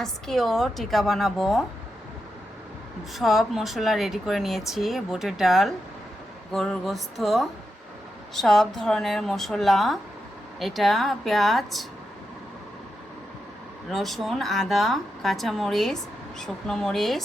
আজকেও টিকা বানাবো। সব মশলা রেডি করে নিয়েছি, বুটের ডাল, গরুর গোস্ত, সব ধরনের মশলা। এটা পেঁয়াজ, রসুন, আদা, কাঁচামরিচ, শুকনো মরিচ,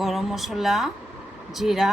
গরম মশলা, জিরা,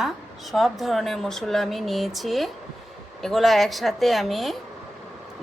সব ধরনের মশলা আমি নিয়েছি। এগুলো একসাথে আমি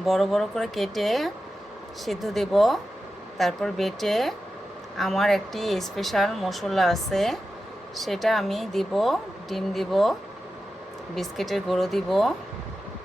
বড় বড় করে কেটে সিদ্ধ দেব, তারপর বেটে আমার একটি স্পেশাল মশলা আছে, সেটা আমি দিব। ডিম দিব, বিস্কিটের গুঁড়ো দিব,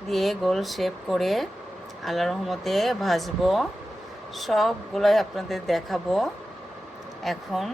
দিয়ে গোল শেপ করে আল্লাহর রহমতে ভাজবো। সবগুলাই আপনাদের দেখাবো। এখন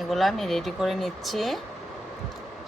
এগুলো আমি রেডি করে নিচ্ছি,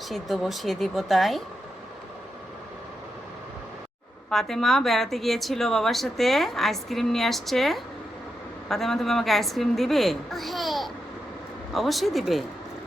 সিদ্ধ বসিয়ে দিব। তাই ফাতেমা বেড়াতে গিয়েছিল বাবার সাথে, আইসক্রিম নিয়ে আসছে। ফাতেমা, তুমি আমাকে আইসক্রিম দিবে? হ্যাঁ, অবশ্যই দিবে।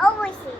অবশ্যই।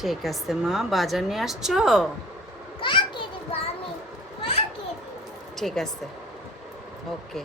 ঠিক আছে মা, বাজার নিয়ে আসছো? কাকে দিব আমি? কাকে দিব? ঠিক আছে, ওকে,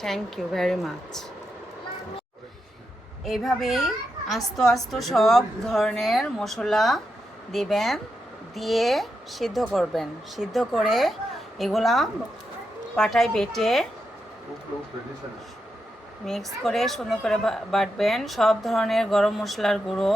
থ্যাংক ইউ ভেরি মাচ। এইভাবেই আস্ত আস্ত সব ধরনের মশলা দিবেন, দিয়ে সিদ্ধ করবেন। সিদ্ধ করে এগুলা পাটায় বেটে মিক্স করে সুন্দর করে বাটবেন। সব ধরনের গরম মশলার গুঁড়ো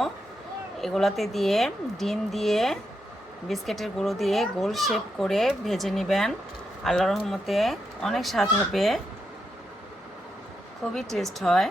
এগুলাতে দিয়ে, ডিম দিয়ে, বিস্কিটের গুঁড়ো দিয়ে গোল শেপ করে ভেজে নেবেন। আল্লাহর রহমতে অনেক স্বাদ হবে, খুবই টেস্ট হয়।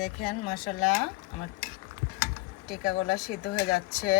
দেখেন মাশাআল্লাহ, আমার টিকাগুলো সিদ্ধ হয়ে যাচ্ছে।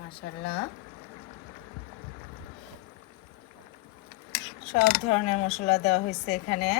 মাশাআল্লাহ, সব ধরনের মশলা দেওয়া হয়েছে এখানে,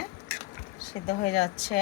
সিদ্ধ হয়ে যাচ্ছে।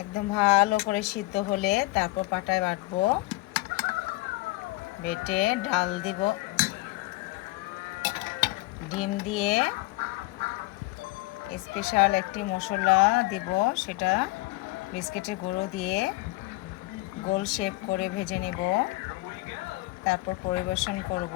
একদম ভালো করে সিদ্ধ হলে তারপর পাটায় বাটবো, বেটে ডাল দিব, ডিম দিয়ে স্পেশাল একটি মশলা দিব, সেটা বিস্কিটের গুঁড়ো দিয়ে গোল শেপ করে ভেজে নেব, তারপর পরিবেশন করব।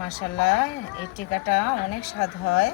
মাশাআল্লাহ, এই টিকাটা অনেক স্বাদ হয়,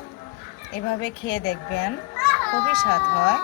এভাবে খেয়ে দেখবেন, খুবই স্বাদ হয়।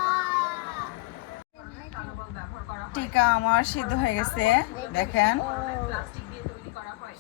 টিকা আমার সিদ্ধ হয়ে গেছে, দেখেন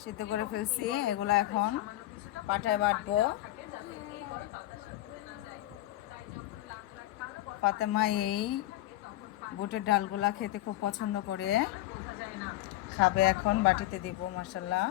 সিদ্ধ করে ফেলছি। এগুলো এখন পাটায় বাটবো। ফাতেমা এই বুটের ডালগুলা খেতে খুব পছন্দ করে, খাবে। এখন বাটিতে দিব। মাশাআল্লাহ,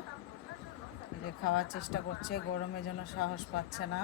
যে খাওয়ার চেষ্টা করছে, গরমের জন্য সাহস পাচ্ছে না।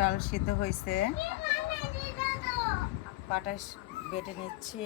ডাল সিদ্ধ হয়েছে, পাটায় বেটে নিচ্ছি।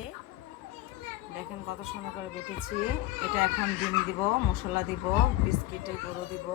দেখেন কত সুন্দর করে বেটেছি। এটা এখন ডিম দিব, মশলা দিব, বিস্কিটের গুঁড়ো দিব,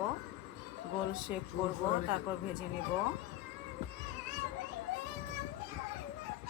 গোল শেপ করব, তারপর ভেজে নিব।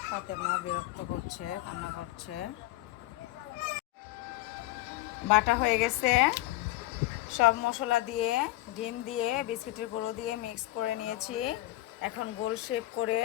ফাতেমা বিরক্ত করছে, কান্না করছে। বাটা হয়ে গেছে, সব মশলা দিয়ে, ডিম দিয়ে, বিস্কিটের গুঁড়ো দিয়ে মিক্স করে নিয়েছি। এখন গোল শেপ করে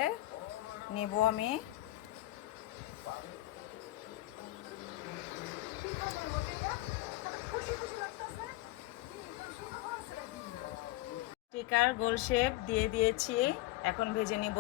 নেব আমি। টিকার গোল শেপ দিয়ে দিয়েছি, এখন ভেজে নিব।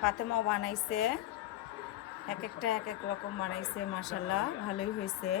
ফাতেমাও বানাইছে, এক একটা এক এক রকম বানাইছে। মাশাআল্লাহ, ভালোই হয়েছে।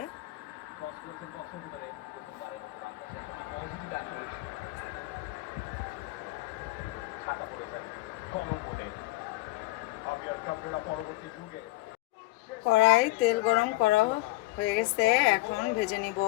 কড়াই তেল গরম করা হয়ে গেছে, এখন ভেজে নিব।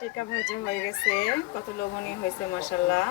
টিকা ভাজা হয়ে গেছে, কত লোভনীয় হয়েছে মাশাআল্লাহ।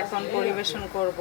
এখন পরিবেশন করব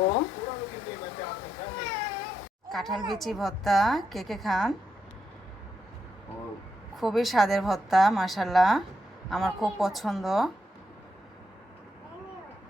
কাঁঠাল বিচি ভর্তা। কে কে খান? খুবই স্বাদের ভর্তা, মাশাআল্লাহ, আমার খুব পছন্দ।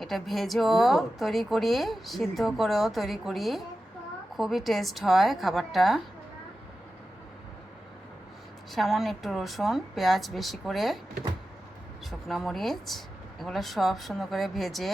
এটা ভেজেও তৈরি করি, সিদ্ধ করেও তৈরি করি, খুবই টেস্ট হয় খাবারটা। সামান্য একটু রসুন, পেঁয়াজ বেশি করে, শুকনো মরিচ, এগুলো সব সুন্দর করে ভেজে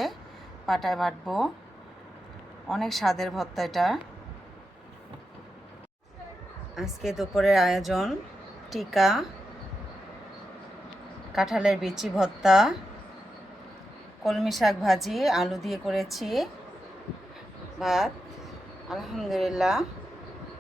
পাটায় বাটবো। অনেক স্বাদের ভর্তা এটা। আজকে দুপুরের আয়োজন টিকা, কাঁঠালের বিচি ভর্তা, কলমি শাক ভাজি, আলু দিয়ে করেছি, ভাত। আলহামদুলিল্লাহ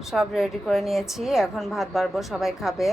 সব রেডি করে নিয়েছি। এখন ভাত বাড়বো, সবাই খাবে,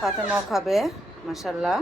ফাতেমাও খাবে, মাশাআল্লাহ।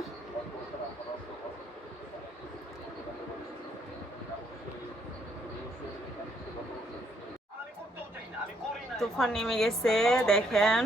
তুফান নেমে গেছে, দেখেন।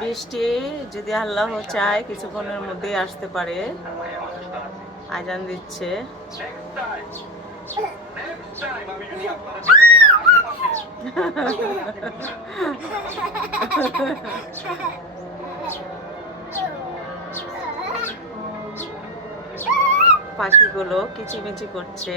বৃষ্টি যদি আল্লাহ চায় কিছুক্ষণের মধ্যেই আসতে পারে। আজান দিচ্ছে। পাখিগুলো কিচিমিচি করছে।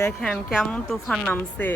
দেখেন কেমন তুফান নামছে।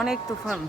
অনেক তুফান,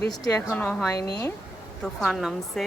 বৃষ্টি এখনো হয়নি, তুফান নামছে।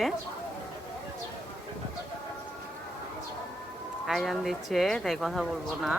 আজান দিচ্ছে, তাই কথা বলবো না।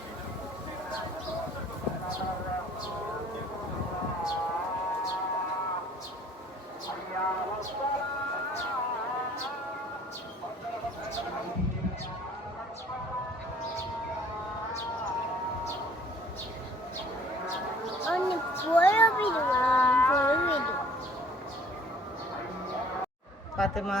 ফাতেমা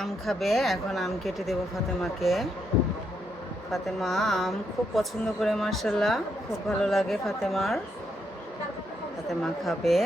আম খাবে, এখন আম কেটে দেবো ফাতেমাকে। ফাতেমা আম খুব পছন্দ করে, মাশাআল্লাহ, খুব ভালো লাগে ফাতেমার। ফাতেমা খাবে।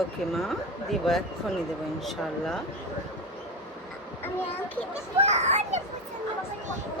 ওকে মা, দিব, এক্ষুনি দেবো ইনশাআল্লাহ।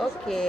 ওকে।